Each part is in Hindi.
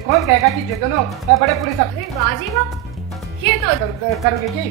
कौन कहेगा कि जो दोनों बड़े पुलिस बाजी वाह, ये तो करोगे की?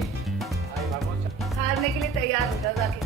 हारने के लिए तैयार हो जाओ जाके।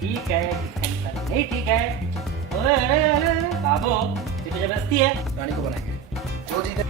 ठीक है, नहीं ठीक है। ओए बाबू, ये तो जबरदस्ती है। रानी को बनाएंगे जो जीते।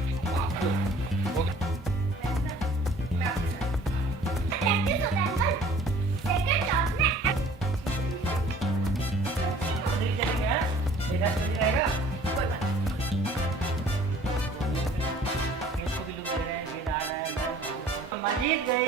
जीत गए।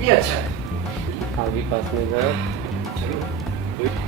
ये अच्छा है। आगे पास में जाओ। चलो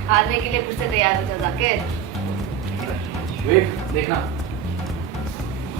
हारने के लिए फिर से तैयार हो जाओ जाके। वेट देखना,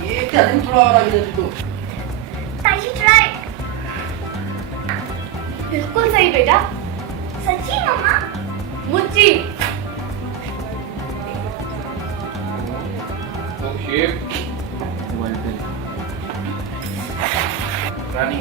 ये क्या दिन थोड़ा और आगे जाती तो। बिल्कुल सही बेटा। सच्ची मम्मा? मुच्ची। रानी,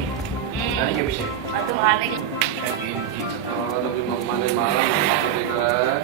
रानी के पीछे। और तुम हारने के शायद गेम जीत सकता है। और अभी मम्मा ने मारा, मम्मा को देख रहा है।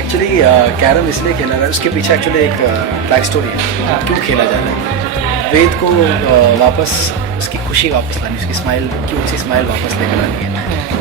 एक्चुअली कैरम इसलिए खेला रहा है, उसके पीछे एक्चुअली एक बैक स्टोरी है क्यों खेला जा रहा है। वेद को वापस उसकी खुशी वापस लानी, उसकी स्माइल, क्यूट सी स्माइल वापस लेकर आनी है।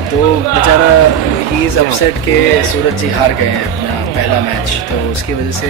तो बेचारा ही इज़ अपसेट के सूरज जी हार गए हैं अपना पहला मैच, तो उसकी वजह से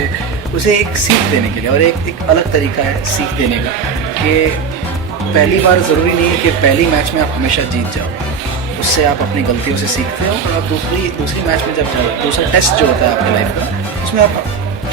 उसे एक सीख देने के लिए, और एक अलग तरीका है सीख देने का कि पहली बार ज़रूरी नहीं है कि पहली मैच में आप हमेशा जीत जाओ, उससे आप अपनी गलतियों से सीखते हो और आप दूसरी मैच में जब जाओ, दूसरा टेस्ट जो होता है आपकी लाइफ का, उसमें आप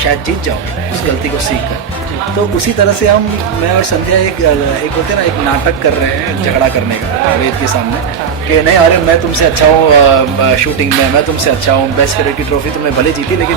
शायद जीत जाओ उस गलती को सीख कर। तो उसी तरह से मैं और संध्या एक बोलते हैं ना, एक नाटक कर रहे हैं झगड़ा करने का वेद के सामने कि नहीं, अरे मैं तुमसे अच्छा हूँ शूटिंग में, मैं तुमसे अच्छा हूँ, बेस्ट क्रिकेट की ट्रॉफी तुमने भले जीती, लेकिन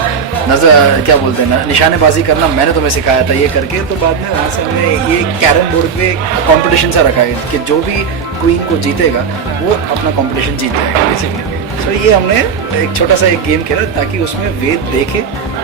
क्या बोलते हैं ना, निशानेबाजी करना मैंने तुम्हें सिखाया था ये करके। तो बाद में वहाँ से हमने ये कैरम बोर्ड पे कॉम्पिटिशन सा रखा है कि जो भी क्वीन को जीतेगा वो अपना कॉम्पिटिशन जीत जाएगा बेसिकली। सो ये हमने एक छोटा सा एक गेम खेला ताकि उसमें वेद देखे,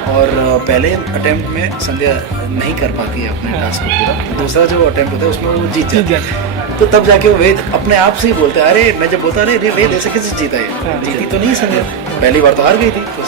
और पहले अटेम्प्ट में संध्या नहीं कर पाती है अपने टास्क को पूरा, दूसरा जो अटेम्प्ट होता है उसमें वो जीत जाती है। तो तब जाके वो वेद अपने आप से ही बोलता है, अरे मैं जब बोलता अरे वेद ऐसे कैसे जीता है, जीती तो नहीं संध्या, पहली बार तो हार गई थी। तो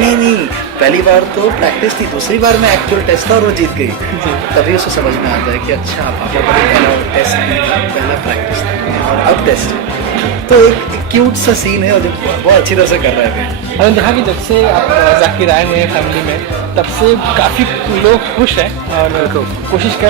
नहीं, पहली बार तो प्रैक्टिस थी, दूसरी बार में एक्चुअल टेस्ट था और वो जीत गई। तभी उसको समझ में आता है कि अच्छा पापा का पहला टेस्ट नहीं था, पहला प्रैक्टिस था और अब टेस्ट। तो एक क्यूट सा सीन है और जो बहुत अच्छी तरह से कर रहा है। हमने देखा कि जब से आप जाकिर आए हुए हैं फैमिली में, तब से काफ़ी लोग खुश हैं और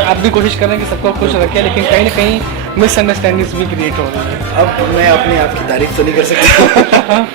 आप भी कोशिश कर रहे हैं कि सबको खुश रखें, लेकिन कहीं ना कहीं मिसअंडरस्टैंडिंग्स भी क्रिएट हो रही है। अब मैं अपने आप की तारीफ तो नहीं कर सकता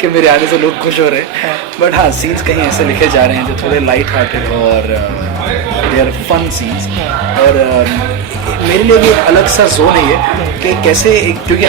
कि मेरे आने से लोग खुश हो रहे हैं, बट हाँ सीन्स कहीं ऐसे लिखे जा रहे हैं जो थोड़े लाइट हार्टेड और दे आर फन सीन्स। और मेरे लिए भी एक अलग सा जोन है ये कि कैसे क्योंकि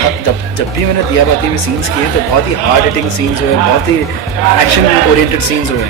जब भी मैंने दिया बाती में सीन्स किए तो बहुत ही हार्ड हिटिंग सीन्स हुए, बहुत ही एक्शन ओरिएंटेड सीन्स हुए।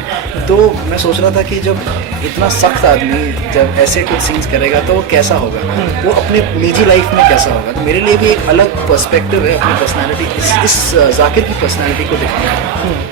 तो मैं सोच रहा था कि जब इतना सख्त आदमी जब ऐसे कुछ सीन्स करेगा तो वो कैसा होगा, वो अपने निजी लाइफ में कैसा होगा। तो मेरे लिए भी एक अलग पर्सपेक्टिव है अपनी पर्सनैलिटी, इस जाकिर की पर्सनैलिटी को दिखाना।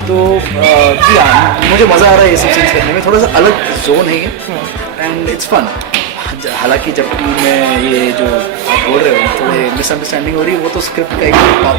तो जी हाँ, मुझे मज़ा आ रहा है ये सब सीन्स करने में, थोड़ा सा अलग जोन है ये एंड इट्स फन। हालांकि जब भी मैं ये जो आप बोल रहे हो थोड़े मिसअंडरस्टैंडिंग हो रही है, वो तो स्क्रिप्ट का एक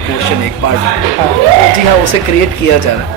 पोर्शन, एक पार्ट है। जी हाँ, उसे क्रिएट किया जा रहा है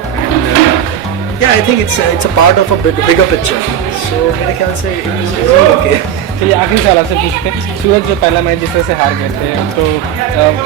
and I think it's a part of a bigger picture. So मेरे ख्याल से ओके। चलिए आखिरी सवाल आपसे पूछते हैं, सूरज जो पहला मैच जिस तरह से हार गए थे तो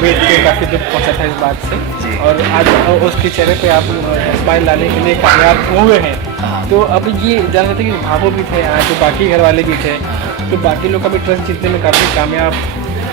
वेद को काफ़ी दुख पहुँचा था इस बात से, और आज उसके चेहरे पे आप स्माइल लाने के लिए कामयाब हुए हैं। तो अब ये जान सकते हैं कि भावो भी थे आज, तो बाकी घर वाले भी थे, तो बाकी लोग का भी ट्रस्ट जीतने में काफ़ी कामयाब।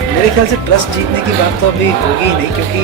मेरे ख्याल से ट्रस्ट जीतने की बात तो अभी होगी ही नहीं, क्योंकि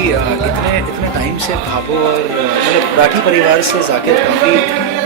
इतने टाइम से भाभो और मतलब राठी परिवार से जाकिर काफ़ी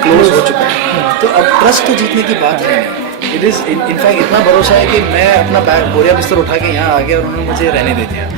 क्लोज हो चुका है, तो अब ट्रस्ट तो जीतने की बात है नहीं। इट इज़ इनफैक्ट इतना भरोसा है कि मैं अपना बोरिया बिस्तर उठा के यहाँ आ गया और उन्होंने मुझे रहने दे दिया,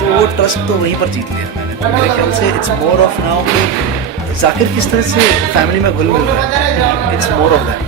तो वो ट्रस्ट तो वहीं पर जीत लिया मैंने। तो मेरे ख्याल से इट्स मोर ऑफ नाउ कि जाकिर किस तरह से फैमिली में घुल मिल रहा है, it's more of that.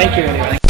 Thank you very much.